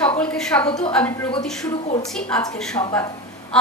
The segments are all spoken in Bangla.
সকলকে স্বাগত। আমি প্রগতি শুরু করছি আজকের সংবাদ।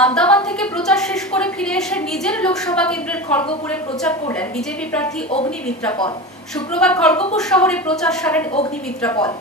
আন্দামান থেকে প্রচার শেষ করে ফিরে এসে নিজের লোকসভা কেন্দ্রের খড়গপুরে প্রচার করলেন বিজেপি প্রার্থী অগ্নিমিত্রা পল। শুক্রবার খড়গপুর শহরে প্রচার সারেন অগ্নিমিত্রা পল।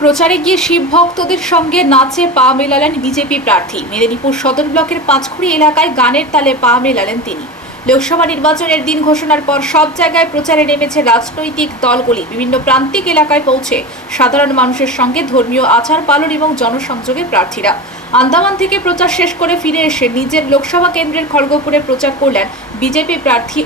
প্রচারে গিয়ে শিব ভক্তদের সঙ্গে নাচে পা মেলালেন বিজেপি প্রার্থী। মেদিনীপুর সদর ব্লকের পাঁচখুড়ি এলাকায় গানের তালে পা মেলালেন তিনি। লোকসভা নির্বাচনের দিন ঘোষণার পর সব জায়গায় প্রচারে নেমেছে রাজনৈতিক দলগুলি। বিভিন্ন প্রান্তিক এলাকায় পৌঁছে সাধারণ মানুষের সঙ্গে ধর্মীয় আচার পালন এবং জনসংযোগে প্রার্থীরা। আন্দামান থেকে প্রচার শেষ করে ফিরে এসে নিজের লোকসভা কেন্দ্রের খড়গপুরে প্রচার করলেন বিজেপি প্রার্থী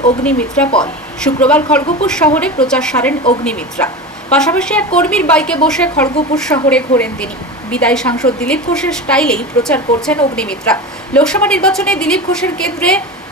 অগ্নিমিত্রা পল। শুক্রবার খড়গপুর শহরে প্রচার সারেন অগ্নিমিত্রা। পাশাপাশি এক কর্মীর বাইকে বসে খড়গপুর শহরে ঘোরেন তিনি। বিদায়ী সাংসদ দিলীপ ঘোষের স্টাইলেই প্রচার করছেন অগ্নিমিত্রা। লোকসভা নির্বাচনে দিলীপ ঘোষের কেন্দ্রে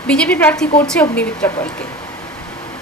বিজেপি প্রার্থী করছে অগ্নিমিত্রা পলকে।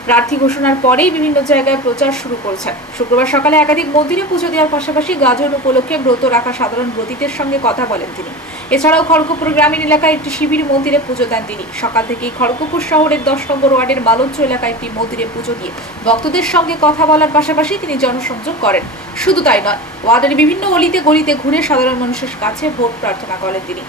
প্রার্থী ঘোষণার পরেই বিভিন্ন জায়গায় প্রচার শুরু করেছেন। শুক্রবার সকালে একাধিক মন্দিরে পুজো দেওয়ার পাশাপাশি গাজন উপলক্ষে ব্রত রাখা সাধারণ ব্রতীদের সঙ্গে কথা বলেন তিনি। এছাড়াও খড়গপুর গ্রামীণ এলাকায় একটি শিবির মন্দিরে পুজো দেন তিনি। সকাল থেকেই খড়গপুর শহরের 10 নম্বর ওয়ার্ডের মালঞ্চ এলাকায় একটি মন্দিরে পুজো দিয়ে ভক্তদের সঙ্গে কথা বলার পাশাপাশি তিনি জনসংযোগ করেন। শুধু তাই নয়, ওয়ার্ডের বিভিন্ন অলিতে গলিতে ঘুরে সাধারণ মানুষের কাছে ভোট প্রার্থনা করেন তিনি।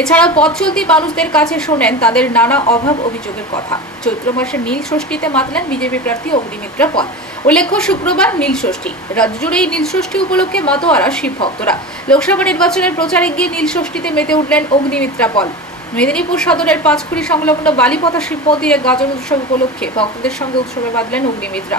এছাড়াও পথ চলতি মানুষদের কাছে শোনেন তাদের নানা অভাব অভিযোগের কথা। চৈত্র মাসে নীল ষষ্ঠীতে মাতলেন বিজেপি প্রার্থী অগ্নিমিত্রা পল। উল্লেখ্য, শুক্রবার নীল ষষ্ঠী। রাজ্যজুড়ে এই নীল ষষ্ঠী উপলক্ষে মাতোয়ারা শিব ভক্তরা। লোকসভা নির্বাচনের প্রচারে গিয়ে নীল ষষ্ঠীতে মেতে উঠলেন অগ্নিমিত্রা পল। মেদিনীপুর সদরের পাঁচখুড়ি সংলগ্ন বালিপথা শিব মন্দিরে গাজন উৎসব উপলক্ষে ভক্তদের সঙ্গে উৎসবে বাঁধলেন অগ্নিমিত্রা।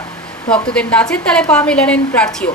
ভক্তদের নাচের তালে পা মেলালেন প্রার্থীও।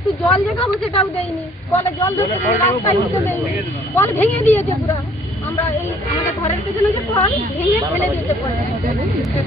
একটু জল যে খাবো সেটাও দেয়নি, কলে জল ধরতে রাস্তায় উঠতে দেয়নি, কল ভেঙে দিয়েছে পুরো। আমরা এই আমাদের ঘরের পেছনে যে কল ভেঙে ফেলে দিতে পারি।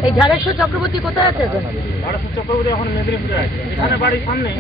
এই ঝাড়েশ্বর চক্রবর্তী কোথায় আছে এখন? ঝাড়েশ্বর চক্রবর্তী এখন মেদিনীপুরে আছে, এখানে বাড়ির সামনে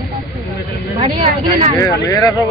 মেয়েরা সব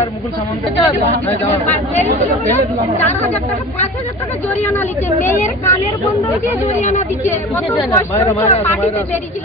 আর মুকুল সামন্ত 4,000 টাকা 5,000 টাকা জরিমানা লিখে, মেয়ের কানের বন্ধ দিয়ে জরিমানা দিচ্ছে।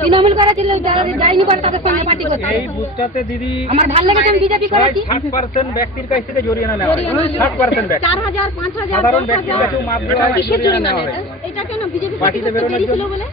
তৃণমূল করেছিল, যারা যায়নি করে তাদের সঙ্গে পার্টি করছে। এই বুথটাতে দিদি আমার ভালো লেগেছে, আমি বিজেপি করেছি। 60% ব্যক্তির কাছ থেকে জরিমানা নেওয়া হয়, 60% ব্যক্তি। 4,000 5,000 সাধারণ ব্যক্তির কাছেও মাপ দেওয়া হয়, কিসের জরিমানা জরিমানা নেওয়া হয়। এটা কেন বিজেপি পার্টিতে বেরোনোর জন্য। বলে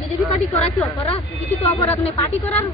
বিজেপি পার্টি করা কি অপরাধ? কিছু তো অপরাধ নেই। পার্টি করার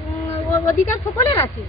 অধিকার সকলের আছে।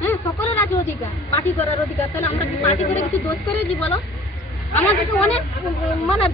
হ্যাঁ, সকলের আছে অধিকার, পার্টি করার অধিকার। তাহলে আমরা কি পার্টি করে কিছু দোষ করেছি বলো? আমাদেরকে অনেক মানে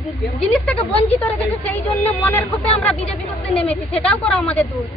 জিনিস থেকে বঞ্চিত রেখেছে, সেই জন্য মনের ক্ষোভে আমরা বিজেপি করতে নেমেছি, সেটাও করা আমাদের দোষ।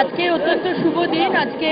আজকে অত্যন্ত শুভ দিন। আজকে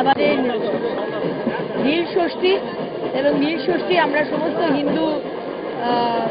আমাদের নীল ষষ্ঠী, এবং নীল ষষ্ঠী আমরা সমস্ত হিন্দু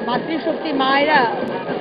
মাতৃশক্তি মায়েরা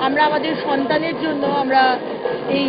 আমরা আমাদের সন্তানের জন্য আমরা এই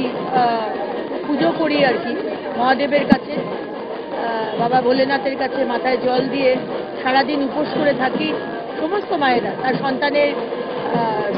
পুজো করি আর কি, মহাদেবের কাছে, বাবা ভোলেনাথের কাছে মাথায় জল দিয়ে সারাদিন উপোস করে থাকি সমস্ত মায়েরা, তার সন্তানের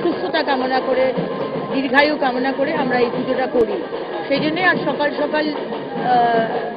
সুস্থতা কামনা করে, দীর্ঘায়ু কামনা করে আমরা এই পুজোটা করি। সেই জন্যে আজ সকাল সকাল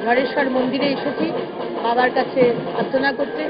ঝড়েশ্বর মন্দিরে এসেছি বাবার কাছে প্রার্থনা করতে।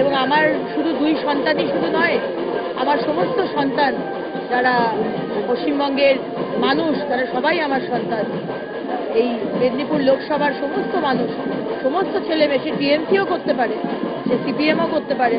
এবং আমার শুধু 2 সন্তানই শুধু নয়, আমার সমস্ত সন্তান যারা পশ্চিমবঙ্গের মানুষ, তারা সবাই আমার সন্তান। এই মেদিনীপুর লোকসভার সমস্ত মানুষ, সমস্ত ছেলে মেয়ে, সে টিএমসিও করতে পারে, সে সিপিএমও করতে পারে,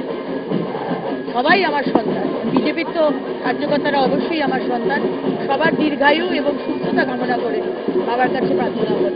সবাই আমার সন্তান। বিজেপির তো কার্যকর্তারা অবশ্যই আমার সন্তান। সবার দীর্ঘায়ু এবং সুস্থতা কামনা করে বাবার কাছে প্রার্থনা করি।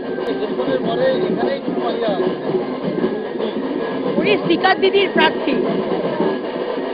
উনি স্পিকার দিদির প্রার্থী।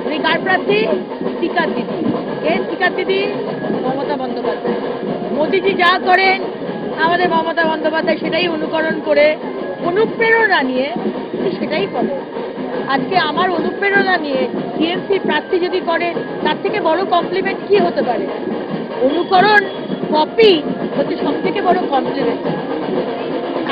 উনি কার প্রার্থী? স্পিকার দিদি। কে স্পিকার দিদি? মমতা বন্দ্যোপাধ্যায়। মোদিজি যা করেন আমাদের মমতা বন্দ্যোপাধ্যায় সেটাই অনুকরণ করে, অনুপ্রেরণা নিয়ে সেটাই করে। আজকে আমার অনুপ্রেরণা নিয়ে টিএমসি প্রার্থী যদি করে, তার থেকে বড় কমপ্লিমেন্ট কি হতে পারে? অনুকরণ, কপি হচ্ছে সব থেকে বড় কমপ্লিমেন্ট।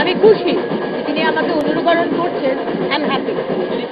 আমি খুশি তিনি আমাকে অনুকরণ করছেন। I am happy.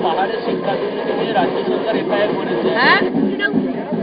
পাহাড়ের শিক্ষা দুর্নীতি নিয়ে রাজ্য সরকার এফআইআর করেছে। হ্যাঁ,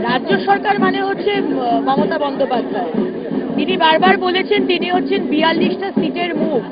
রাজ্য সরকার মানে হচ্ছে মমতা বন্দ্যোপাধ্যায়। তিনি বারবার বলেছেন তিনি হচ্ছেন 42টা সিটের মুখ।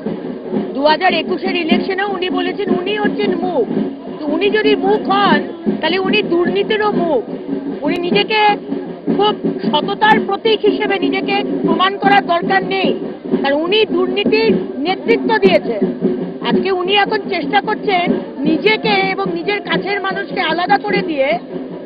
2021-এর ইলেকশনেও উনি বলেছেন উনি হচ্ছেন মুখ। তো উনি যদি মুখ হন তাহলে উনি দুর্নীতিরও মুখ। উনি নিজেকে খুব সততার প্রতীক হিসেবে নিজেকে প্রমাণ করার দরকার নেই, কারণ উনি দুর্নীতির নেতৃত্ব দিয়েছেন। আজকে উনি এখন চেষ্টা করছেন নিজেকে এবং নিজের কাছের মানুষকে আলাদা করে দিয়ে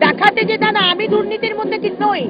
দেখাতে যে না, আমি দুর্নীতির মধ্যে কি নই,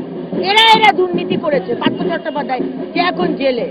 এরা দুর্নীতি করেছে। পার্থ চট্টোপাধ্যায় যে এখন জেলে,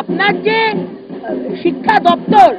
আপনার যে শিক্ষা দপ্তর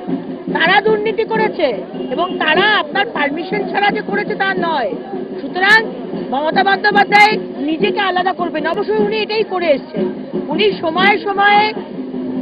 তারা দুর্নীতি করেছে, এবং তারা আপনার পারমিশন ছাড়া যে করেছে তা নয়। সুতরাং মমতা বন্দ্যোপাধ্যায় নিজেকে আলাদা করবেন, অবশ্যই উনি এটাই করে এসছেন। উনি সময়ে সময়ে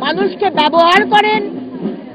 মানুষকে ব্যবহার করেন,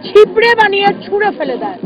ছিপড়ে বানিয়ে ছুঁড়ে ফেলে দেন।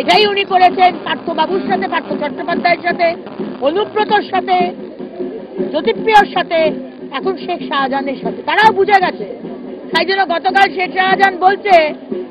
এটাই উনি করেছেন পার্থবাবুর সাথে, পার্থ চট্টোপাধ্যায়ের সাথে, অনুব্রতর সাথে, জ্যোতিপ্রিয়র সাথে, এখন শেখ শাহজাহানের সাথে। তারাও বুঝে গেছে। তাই জন্য গতকাল শেখ শাহজাহান বলছে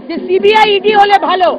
যে সিবিআই ইডি হলে ভালো,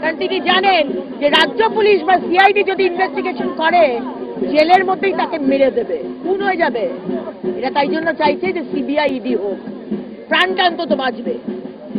কারণ তিনি জানেন যে রাজ্য পুলিশ বা সিআইডি যদি ইনভেস্টিগেশন করে জেলের মধ্যেই তাকে মেরে দেবে, খুন হয়ে যাবে। এটা তাই জন্য চাইছে যে সিবিআই ইডি হোক, প্রাণটা অন্তত বাঁচবে।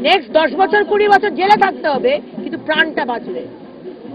নেক্সট 10 বছর 20 বছর জেলে থাকতে হবে, কিন্তু প্রাণটা বাঁচবে।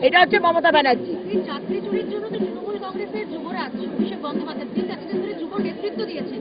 এটা হচ্ছে মমতা ব্যানার্জি। চাকরি চুরির জন্য তো তৃণমূল কংগ্রেসের যুবরাজ অভিষেক বন্দ্যোপাধ্যায় 3 ধরে যুব নেতৃত্ব দিয়েছেন।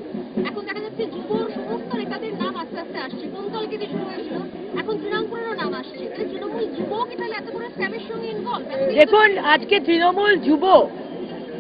এখন দেখা যাচ্ছে যুবর সমস্ত নেতাদের নাম আস্তে আস্তে আসছে। কোন দলকে দিয়ে শুরু হয়েছিল, এখন তৃণমূলেরও নাম আসছে। তৃণমূল যুবক তাহলে এত বড় স্ক্যামের সঙ্গে ইনভলভ। দেখুন, আজকে তৃণমূল যুব,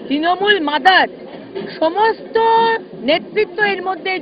তৃণমূল মাদার, সমস্ত নেতৃত্ব এর মধ্যে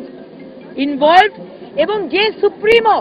ইনভলভ। এবং যে সুপ্রিমো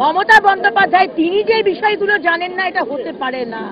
মমতা বন্দ্যোপাধ্যায়, তিনি যে বিষয়গুলো জানেন না, এটা হতে পারে না।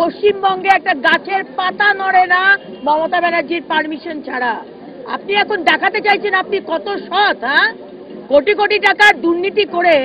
পশ্চিমবঙ্গে একটা গাছের পাতা নড়ে না মমতা ব্যানার্জির পারমিশন ছাড়া। আপনি এখন দেখাতে চাইছেন আপনি কত সৎ। হ্যাঁ, কোটি কোটি টাকার দুর্নীতি করে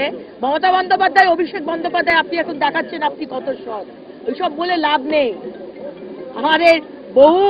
মমতা বন্দ্যোপাধ্যায়, অভিষেক বন্দ্যোপাধ্যায়, আপনি এখন দেখাচ্ছেন আপনি কত সৎ। ওইসব বলে লাভ নেই। আমাদের বহু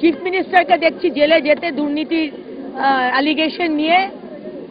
চিফ মিনিস্টারকে দেখছি জেলে যেতে দুর্নীতির অ্যালিগেশন নিয়ে।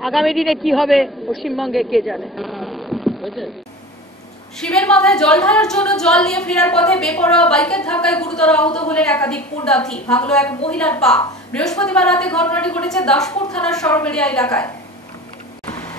আগামী দিনে কি হবে পশ্চিমবঙ্গে কে জানে। শিবের মাথায় জল ঢালার জন্য জল নিয়ে ফেরার পথে বেপরোয়া বাইকের ধাক্কায় গুরুতর আহত হলেন একাধিক পুণ্যার্থী। ভাঙল এক মহিলার পা। বৃহস্পতিবার রাতে ঘটনাটি ঘটেছে দাসপুর থানার সরবেরিয়া এলাকায়।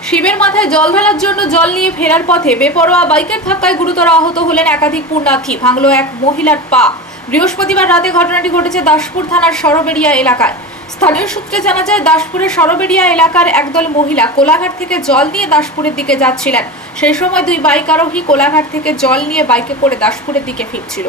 শিবের মাথায় জল ঢালার জন্য জল নিয়ে ফেরার পথে বেপরোয়া বাইকের ধাক্কায় গুরুতর আহত হলেন একাধিক পুণ্যার্থী। ভাঙল এক মহিলার পা। বৃহস্পতিবার রাতে ঘটনাটি ঘটেছে দাসপুর থানার সরবেরিয়া এলাকায়। স্থানীয় সূত্রে জানা যায়, দাসপুরের সরবেরিয়া এলাকার একদল মহিলা কোলাঘাট থেকে জল নিয়ে দাসপুরের দিকে যাচ্ছিলেন। সেই সময় দুই বাইক আরোহী কোলাঘাট থেকে জল নিয়ে বাইকে করে দাসপুরের দিকে ফিরছিল।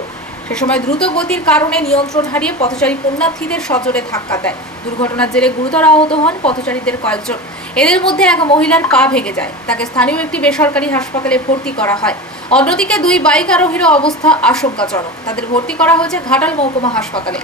সে সময় দ্রুত গতির কারণে নিয়ন্ত্রণ হারিয়ে পথচারী পুণ্যার্থীদের সজোরে ধাক্কা দেয়। দুর্ঘটনার জেরে গুরুতর আহত হন পথচারীদের কয়েকজন। এদের মধ্যে এক মহিলার পা ভেঙে যায়। তাকে স্থানীয় একটি বেসরকারি হাসপাতালে ভর্তি করা হয়। অন্যদিকে দুই বাইক আরোহীর অবস্থা আশঙ্কাজনক। তাদের ভর্তি করা হয়েছে ঘাটাল মহকুমা হাসপাতালে।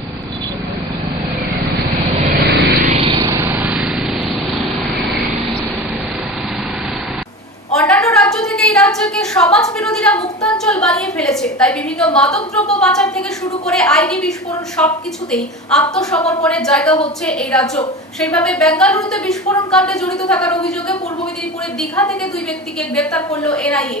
অন্যান্য রাজ্য থেকে এই রাজ্যকে সমাজ বিরোধীরা মুক্তাঞ্চল বানিয়ে ফেলেছে। তাই বিভিন্ন মাদকদ্রব্য পাচার থেকে শুরু করে আইডি বিস্ফোরণ সবকিছুতেই আত্মসমর্পণের জায়গা হচ্ছে এই রাজ্য। সেইভাবে বেঙ্গালুরুতে বিস্ফোরণ কাণ্ডে জড়িত থাকার অভিযোগে পূর্ব মেদিনীপুরের দীঘা থেকে দুই ব্যক্তিকে গ্রেফতার করলো এনআইএ।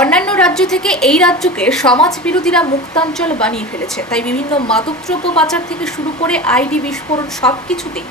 অন্যান্য রাজ্য থেকে এই রাজ্যকে সমাজ বিরোধীরা মুক্তাঞ্চল বানিয়ে ফেলেছে। তাই বিভিন্ন মাদকদ্রব্য পাচার থেকে শুরু করে আইডি বিস্ফোরণ সবকিছুতেই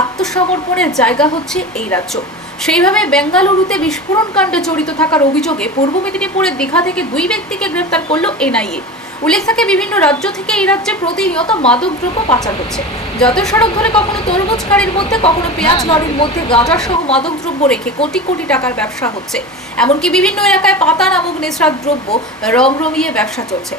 আত্মসমর্পণের জায়গা হচ্ছে এই রাজ্য। সেইভাবে বেঙ্গালুরুতে বিস্ফোরণ কাণ্ডে জড়িত থাকার অভিযোগে পূর্ব মেদিনীপুরের দীঘা থেকে দুই ব্যক্তিকে গ্রেফতার করলো এনআইএ। উল্লেখ থাকে, বিভিন্ন রাজ্য থেকে এই রাজ্যে প্রতিনিয়ত মাদকদ্রব্য পাচার হচ্ছে। যত সড়ক ধরে কখনো তরমুজ গাড়ির মধ্যে, কখনো পেঁয়াজ লরির মধ্যে গাঁজা সহ মাদকদ্রব্য রেখে কোটি কোটি টাকার ব্যবসা হচ্ছে। এমনকি বিভিন্ন এলাকায় পাতা নামক নেশার দ্রব্য রমরমিয়ে ব্যবসা চলছে।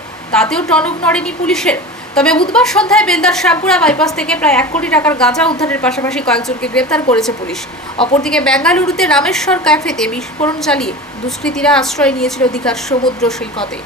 তাতেও টনক নড়েনি পুলিশের। তবে বুধবার সন্ধ্যায় বেলদার শ্যামপুরা বাইপাস থেকে প্রায় 1 কোটি টাকার গাঁজা উদ্ধারের পাশাপাশি কয়েকজনকে গ্রেফতার করেছে পুলিশ। অপরদিকে বেঙ্গালুরুতে রামেশ্বর ক্যাফেতে বিস্ফোরণ চালিয়ে দুষ্কৃতীরা আশ্রয় নিয়েছিল দীঘার সমুদ্র সৈকতে।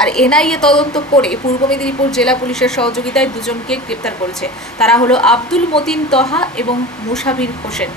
আর এনআইএ তদন্ত করে পূর্ব মেদিনীপুর জেলা পুলিশের সহযোগিতায় দুজনকে গ্রেফতার করেছে। তারা হলো আব্দুল মতিন তহা এবং মুসাফির হোসেন।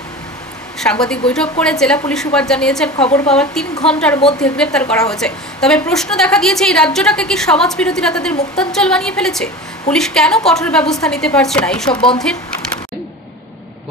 সাংবাদিক বৈঠক করে জেলা পুলিশ সুপার জানিয়েছেন, খবর পাওয়ার 3 ঘন্টার মধ্যে গ্রেফতার করা হয়েছে। তবে প্রশ্ন দেখা দিয়েছে, এই রাজ্যটাকে কি সমাজ বিরোধীরা তাদের মুক্তাঞ্চল বানিয়ে ফেলেছে? পুলিশ কেন কঠোর ব্যবস্থা নিতে পারছে না এইসব বন্ধের?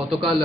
গতকাল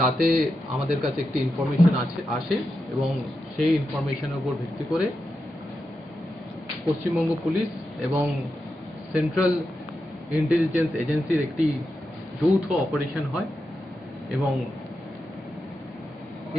রাতে আমাদের কাছে একটি ইনফরমেশন আসে এবং সেই ইনফরমেশনের উপর ভিত্তি করে পশ্চিমবঙ্গ পুলিশ এবং সেন্ট্রাল ইন্টেলিজেন্স এজেন্সির একটি যৌথ অপারেশন হয় এবং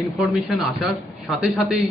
ইনফরমেশন আসার সাথে সাথেই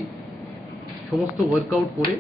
সমস্ত ওয়ার্কআউট করে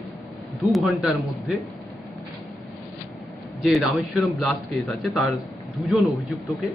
2 ঘন্টার মধ্যে যে রামেশ্বরম ব্লাস্ট কেস আছে তার 2 জন অভিযুক্তকে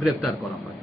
গ্রেফতার করা হয়।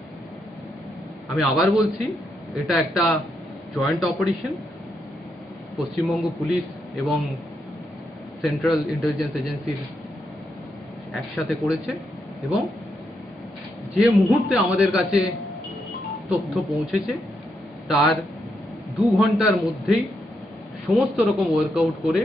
আমি আবার বলছি, এটা একটা জয়েন্ট অপারেশন। পশ্চিমবঙ্গ পুলিশ এবং সেন্ট্রাল ইন্টেলিজেন্স এজেন্সির একসাথে করেছে এবং যে মুহূর্তে আমাদের কাছে তথ্য পৌঁছেছে তার 2 ঘন্টার মধ্যেই সমস্ত রকম ওয়ার্কআউট করে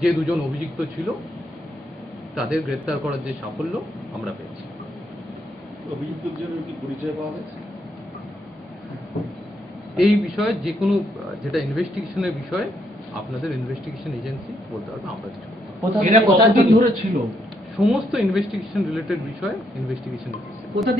যে 2 জন অভিযুক্ত ছিল তাদের গ্রেফতার করার যে সাফল্য আমরা পেয়েছি। অভিযুক্তদের কি পরিচয় পাওয়া গেছে? এই বিষয়ে যে কোনো যেটা ইনভেস্টিগেশনের বিষয়ে আপনাদের ইনভেস্টিগেশন এজেন্সি বলতে পারবে, আমরা কিছু এরা কতদিন ধরে ছিল? সমস্ত ইনভেস্টিগেশন রিলেটেড বিষয়ে ইনভেস্টিগেশন কোথা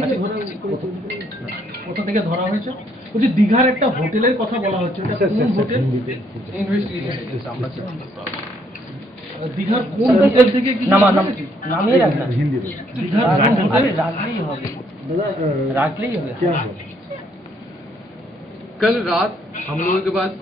থেকে ধরা হয়েছে? বলছি দীঘার একটা হোটেলের কথা বলা হচ্ছে, ওটা কোন হোটেল? ইনভেস্টিগেশন এজেন্সি আমরা দীঘার কোন হোটেল থেকে কি নামিয়ে রাখনা হিন্দিতে দীঘার কোন হোটেল? রাখলেই হবে कल रात हम लोगों के पास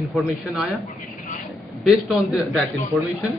इंफॉर्मेशन आया। Based on that information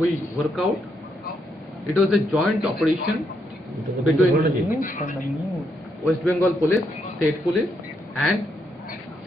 we work out. It was a joint operation between West Bengal Police, State Police and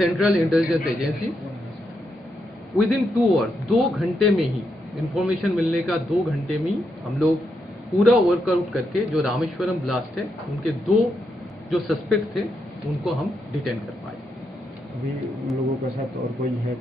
Central Intelligence Agency। Within 2 hours, 2 घंटे में ही इंफॉर्मेशन मिलने का 2 घंटे में हम लोग पूरा वर्कआउट करके जो रामेश्वरम ब्लास्ट है उनके 2 जो सस्पेक्ट थे उनको हम डिटेन कर पाए। अभी उन लोगों के साथ और कोई है?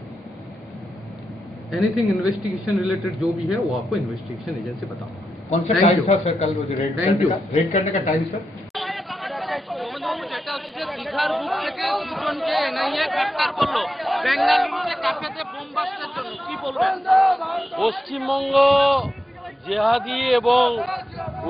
एनीथिंग इन्वेस्टिगेशन रिलेटेड जो भी है वो आपको इन्वेस्टिगेशन एजेंसी बताऊंगा। कौन सा टाइम था सर कल रेड थैंक यू। करने का टाइम सर? দীঘার বুক থেকে দুজনকে এনআইএ গ্রেফতার করলো বেঙ্গালুরুতে ক্যাফেতে বোম বাস্টের জন্য, কি বলবেন? পশ্চিমবঙ্গ জেহাদি এবং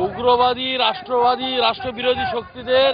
উগ্রবাদী, রাষ্ট্রবাদী, রাষ্ট্রবিরোধী শক্তিদের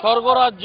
স্বর্গরাজ্য।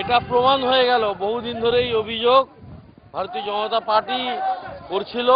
এটা প্রমাণ হয়ে গেল। বহুদিন ধরে এই অভিযোগ ভারতীয় জনতা পার্টি করছিল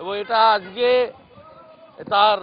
এবং এটা আজকে তার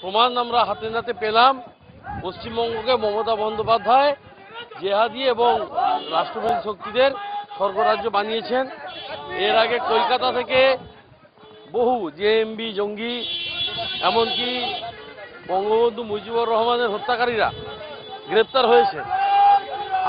প্রমাণ আমরা হাতে নাতে পেলাম। পশ্চিমবঙ্গকে মমতা বন্দ্যোপাধ্যায় জেহাদি এবং রাষ্ট্রবিরোধী শক্তিদের স্বর্গরাজ্য বানিয়েছেন। এর আগে কলকাতা থেকে বহু জেএমবি জঙ্গি, এমনকি বঙ্গবন্ধু মুজিবুর রহমানের হত্যাকারীরা গ্রেপ্তার হয়েছে।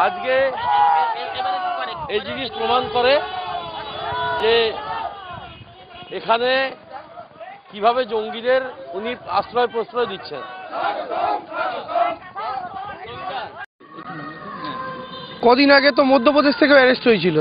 আজকে এই জিনিস প্রমাণ করে যে এখানে কিভাবে জঙ্গিদের উনি আশ্রয় প্রশ্রয় দিচ্ছেন। কদিন আগে তো মধ্যপ্রদেশ থেকেও অ্যারেস্ট হয়েছিল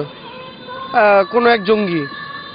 কোনো এক জঙ্গি।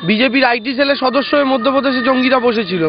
বিজেপির আইটি সেলের সদস্য হয়ে মধ্যপ্রদেশে জঙ্গিরা বসেছিল।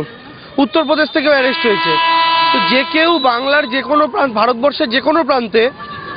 উত্তরপ্রদেশ থেকেও অ্যারেস্ট হয়েছে। তো যে কেউ বাংলার যে কোনো প্রান্ত, ভারতবর্ষের যে কোনো প্রান্তে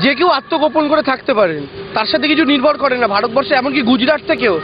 যে কেউ আত্মগোপন করে থাকতে পারেন, তার সাথে কিছু নির্ভর করে না। ভারতবর্ষে এমনকি গুজরাট থেকেও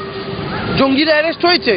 জঙ্গিরা অ্যারেস্ট হয়েছে।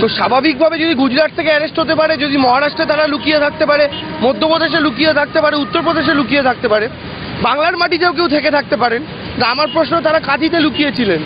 তো স্বাভাবিকভাবে যদি গুজরাট থেকে অ্যারেস্ট হতে পারে, যদি মহারাষ্ট্রে তারা লুকিয়ে থাকতে পারে, মধ্যপ্রদেশে লুকিয়ে থাকতে পারে, উত্তরপ্রদেশে লুকিয়ে থাকতে পারে, বাংলার মাটিতেও কেউ থেকে থাকতে পারেন। আমার প্রশ্ন, তারা কাঁথিতে লুকিয়েছিলেন।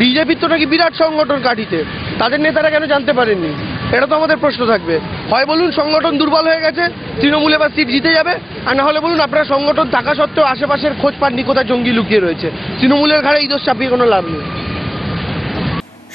বিজেপির তো নাকি বিরাট সংগঠন কাঁথিতে, তাদের নেতারা কেন জানতে পারেননি? এটা তো আমাদের প্রশ্ন থাকবে। হয় বলুন সংগঠন দুর্বল হয়ে গেছে, তৃণমূল এবার সিট জিতে যাবে, আর না হলে বলুন আপনারা সংগঠন থাকা সত্ত্বেও আশেপাশের খোঁজ পাননি কোথায় জঙ্গি লুকিয়ে রয়েছে। তৃণমূলের ঘাড়ে এই দোষ চাপিয়ে কোনো লাভ নেই।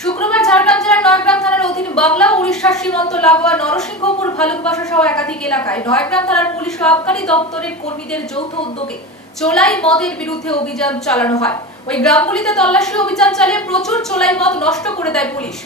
শুক্রবার ঝাড়গ্রাম জেলার নয়গ্রাম থানার অধীন বাংলা উড়িষ্যার সীমান্ত লাগোয়া নরসিংহপুর ভালুকবাসা সহ একাধিক এলাকায় নয়গ্রাম থানার পুলিশ ও আবগারি দপ্তরের কর্মীদের যৌথ উদ্যোগে চোলাই মদের বিরুদ্ধে অভিযান চালানো হয়। ওই গ্রামগুলিতে তল্লাশি অভিযান চালিয়ে প্রচুর চোলাই মদ নষ্ট করে দেয় পুলিশ।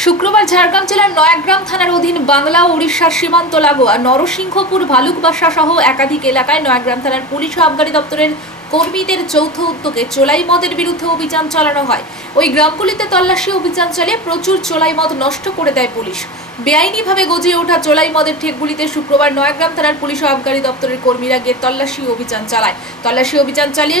শুক্রবার ঝাড়গ্রাম জেলার নয়াগ্রাম থানার অধীন বাংলা ও উড়িষ্যার সীমান্ত লাগোয়া নরসিংহপুর ভালুকবাসা সহ একাধিক এলাকায় নয়াগ্রাম থানার পুলিশ ও আবগারি দপ্তরের কর্মীদের যৌথ উদ্যোগে চোলাই মদের বিরুদ্ধে অভিযান চালানো হয়। ওই গ্রামগুলিতে তল্লাশি অভিযান চালিয়ে প্রচুর চোলাই মদ নষ্ট করে দেয় পুলিশ। বেআইনিভাবে গজিয়ে ওঠা চোলাই মদের ঠেকগুলিতে শুক্রবার নয়াগ্রাম থানার পুলিশ ও আবগারি দপ্তরের কর্মীরা গিয়ে তল্লাশি অভিযান চালায়। তল্লাশি অভিযান চালিয়ে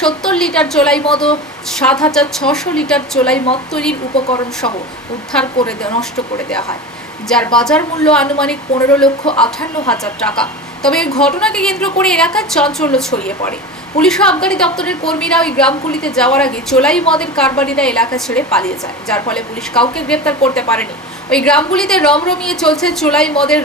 70 লিটার চোলাই মদ ও 7600 লিটার চোলাই মদ তৈরির উপকরণ সহ উদ্ধার করে নষ্ট করে দেওয়া হয়, যার বাজার মূল্য আনুমানিক 15,58,000 টাকা। তবে এই ঘটনাকে কেন্দ্র করে এলাকায় চাঞ্চল্য ছড়িয়ে পড়ে। পুলিশ ও আবগারি দপ্তরের কর্মীরা ওই গ্রামগুলিতে যাওয়ার আগে চোলাই মদের কারবারিরা এলাকা ছেড়ে পালিয়ে যায়, যার ফলে পুলিশ কাউকে গ্রেপ্তার করতে পারেনি। ওই গ্রামগুলিতে রমরমিয়ে চলছে চোলাই মদের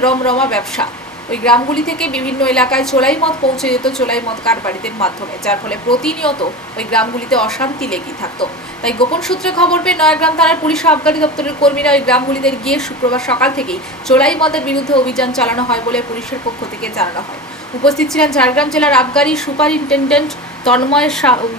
রমরমা ব্যবসা। ওই গ্রামগুলি থেকে বিভিন্ন এলাকায় চোলাই মদ পৌঁছে যেত চোলাই মদ কারবারিদের মাধ্যমে, যার ফলে প্রতিনিয়ত ওই গ্রামগুলিতে অশান্তি লেগেই থাকতো। তাই গোপন সূত্রে খবর পেয়ে নয়াগ্রাম থানার পুলিশ ও আবগারি দপ্তরের কর্মীরা ওই গ্রামগুলিতে গিয়ে শুক্রবার সকাল থেকেই চোলাই মদের বিরুদ্ধে অভিযান চালানো হয় বলে পুলিশের পক্ষ থেকে জানানো হয়। উপস্থিত ছিলেন ঝাড়গ্রাম জেলার আবগারি সুপারিনটেন্ডেন্ট তন্ময়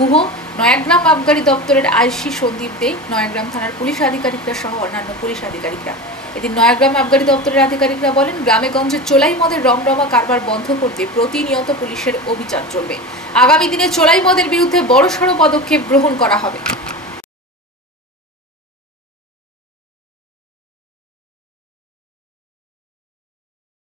গুহ, নয়াগ্রাম আবগারি দপ্তরের আইসি সন্দীপ দে, নয়াগ্রাম থানার পুলিশ আধিকারিকরা সহ অন্যান্য পুলিশ আধিকারিকরা। এদিন নয়াগ্রাম আবগারি দপ্তরের আধিকারিকরা বলেন, গ্রামে গঞ্জে চোলাই মদের রমরমা কারবার বন্ধ করতে প্রতিনিয়ত পুলিশের অভিযান চলবে। আগামী দিনে চোলাই মদের বিরুদ্ধে বড়সড় পদক্ষেপ গ্রহণ করা হবে।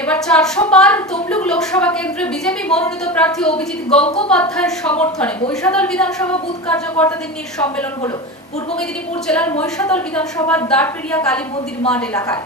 এবার 400 পার তমলুক লোকসভা কেন্দ্রে বিজেপি মনোনীত প্রার্থী অভিজিৎ গঙ্গোপাধ্যায়ের সমর্থনে মহিষাদল বিধানসভা বুথ কার্যকর্তাদের নিয়ে সম্মেলন হলো পূর্ব মেদিনীপুর জেলার মহিষাদল বিধানসভার দাঁড়পিড়িয়া কালী মন্দির মাঠ এলাকায়।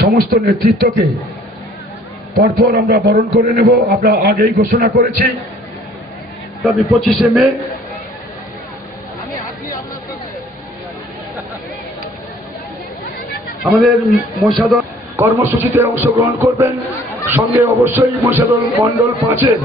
সমস্ত নেতৃত্বকে পরপর আমরা বরণ করে নেব। আমরা আগেই ঘোষণা করেছি আগামী 25শে মে আমাদের মহিষাদল কর্মসূচিতে অংশগ্রহণ করবেন। সঙ্গে অবশ্যই মহিষাদল মণ্ডল 5-এর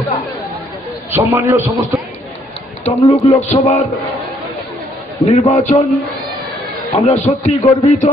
সম্মানীয় সমস্ত তমলুক লোকসভার নির্বাচন আমরা সত্যি গর্বিত।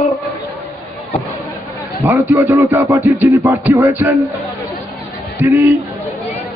ভারতীয় জনতা পার্টির যিনি প্রার্থী হয়েছেন তিনি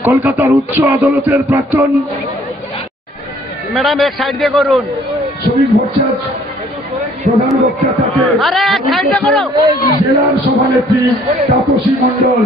কলকাতার উচ্চ আদালতের প্রাক্তন ম্যাডাম এক সাইড দিয়ে করুন। শ্রমিক ভট্টাচার্য প্রধান বক্তা থাকে জেলার সভানেত্রী তাপসী মণ্ডল।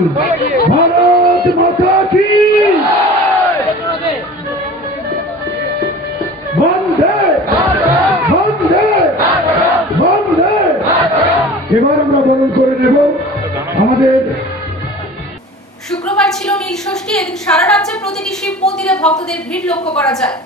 ভারত মাতা কি বন্দে বন্দে বন্দে। এবার আমরা বরণ করে নেব আমাদের। শুক্রবার ছিল নীল ষষ্ঠী। এদিন সারা রাজ্যে প্রতিটি শিব মন্দিরে ভক্তদের ভিড় লক্ষ্য করা যায়।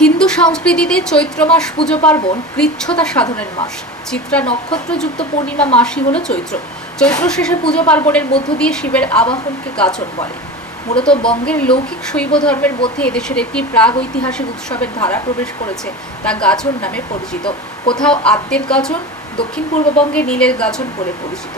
হিন্দু সংস্কৃতিতে চৈত্র মাস পুজো পার্বণ কৃচ্ছতা সাধনের মাস। চিত্রা নক্ষত্রযুক্ত পূর্ণিমা মাসই হলো চৈত্র। চৈত্র শেষে পুজো পার্বণের মধ্য দিয়ে শিবের আবাহনকে গাজন বলে। মূলত বঙ্গের লৌকিক শৈব ধর্মের মধ্যে এদেশের একটি প্রাগ ঐতিহাসিক উৎসবের ধারা প্রবেশ করেছে, তা গাজন নামে পরিচিত। কোথাও আদ্যের গাজন, দক্ষিণ পূর্ববঙ্গে নীলের গাজন বলে পরিচিত,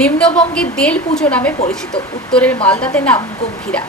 নিম্নবঙ্গে দেল পুজো নামে পরিচিত, উত্তরের মালদাতে নাম গম্ভীরা।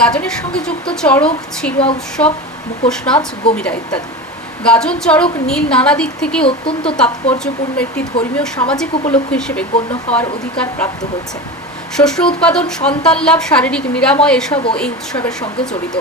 গাজনের সঙ্গে যুক্ত চড়ক, ছিড়ুয়া উৎসব, মুখোশ নাচ, গমিরা ইত্যাদি। গাজন চড়ক নীল নানা দিক থেকে অত্যন্ত তাৎপর্যপূর্ণ একটি ধর্মীয় সামাজিক উপলক্ষ হিসেবে গণ্য হওয়ার অধিকার প্রাপ্ত হচ্ছে। শস্য উৎপাদন, সন্তান লাভ, শারীরিক নিরাময় এসবও এই উৎসবের সঙ্গে জড়িত।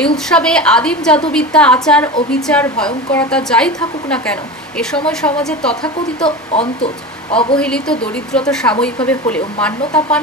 এই উৎসবে আদিম জাতবিদ্যা, আচার অবিচার, ভয়ঙ্করতা যাই থাকুক না কেন, এ সময় সমাজে তথাকথিত অন্তত অবহেলিত দরিদ্রতা সাময়িকভাবে হলেও মান্যতা পান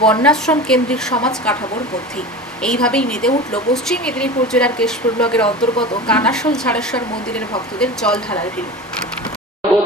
বর্ণাশ্রম কেন্দ্রিক সমাজ কাঠামোর মধ্যেই। এইভাবেই মেতে উঠল পশ্চিম মেদিনীপুর জেলার কেশপুর ব্লকের অন্তর্গত কানাশল ঝাড়েশ্বর মন্দিরের ভক্তদের জল ঢালার ভিড়।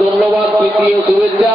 ধন্যবাদ, প্রীতি ও শুভেচ্ছা।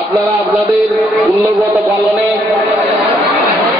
আপনারা আপনাদের উন্নবত পালনে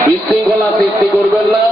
বিশৃঙ্খলা সৃষ্টি করবেন না।